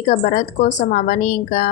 ఇక భరత్ కోసం అవని ఇంకా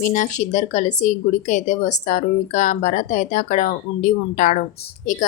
మీనాక్షి ఇద్దరు కలిసి గుడికి అయితే వస్తారు. ఇక భరత్ అయితే అక్కడ ఉండి ఉంటాడు. ఇక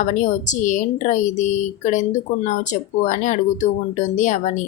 అవని వచ్చి ఏంట్రా ఇది ఇక్కడ ఎందుకున్నావు చెప్పు అని అడుగుతూ ఉంటుంది అవని.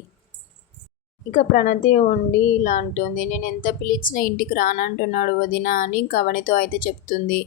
ఇక ప్రణతి ఉండి ఇలా అంటుంది, నేను ఎంత పిలిచినా ఇంటికి రానంటున్నాడు వదిన అని ఇంక అవనితో అయితే చెప్తుంది.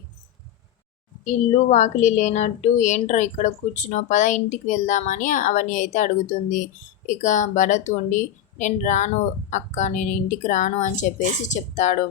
ఇల్లు వాకిలి లేనట్టు ఏంట్రా ఇక్కడ కూర్చున్నావు, పద ఇంటికి వెళ్దామని అవని అయితే అడుగుతుంది. ఇక భరత్ ఉండి నేను రాను అక్క, నేను ఇంటికి రాను అని చెప్పేసి చెప్తాడు.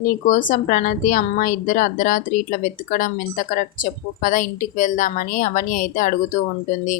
నీకోసం ప్రణతి అమ్మ ఇద్దరు అర్ధరాత్రి ఇట్లా వెతకడం ఎంత కరెక్ట్ చెప్పు, పద ఇంటికి వెళ్దామని అవని అయితే అడుగుతూ ఉంటుంది.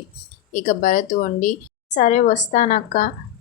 ఇక భరత్ ఉండి సరే వస్తానక్క,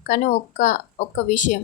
కానీ ఒక్క విషయం,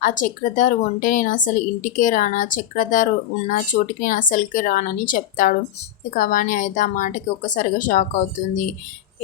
ఆ చక్రధారి ఉంటే నేను అసలు ఇంటికే రాను, ఆ చక్రధారి ఉన్న చోటికి నేను అసలుకే రానని చెప్తాడు. ఇక అవని అయితే ఆ మాటకి ఒక్కసారిగా షాక్ అవుతుంది.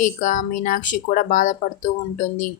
ఇక మీనాక్షి కూడా బాధపడుతూ ఉంటుంది.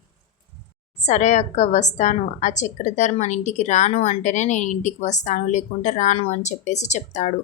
సరే అక్క వస్తాను, ఆ చక్రధర్ మన ఇంటికి రాను అంటేనే నేను ఇంటికి వస్తాను, లేకుంటే రాను అని చెప్పేసి చెప్తాడు.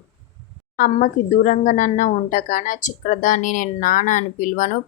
అమ్మకి దూరంగానన్నా ఉంటా కానీ ఆ చక్రధాన్ని నేను నాన్న అని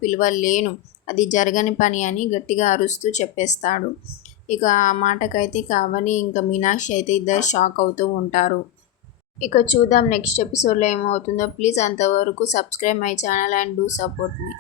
పిలవలేను, అది జరగని పని అని గట్టిగా అరుస్తూ చెప్పేస్తాడు. ఇక ఆ మాటకైతే ఇక అవని ఇంకా మీనాక్షి అయితే ఇద్దరు షాక్ అవుతూ ఉంటారు. ఇక చూద్దాం నెక్స్ట్ ఎపిసోడ్లో ఏమవుతుందో. ప్లీజ్ అంతవరకు subscribe my channel and do support me.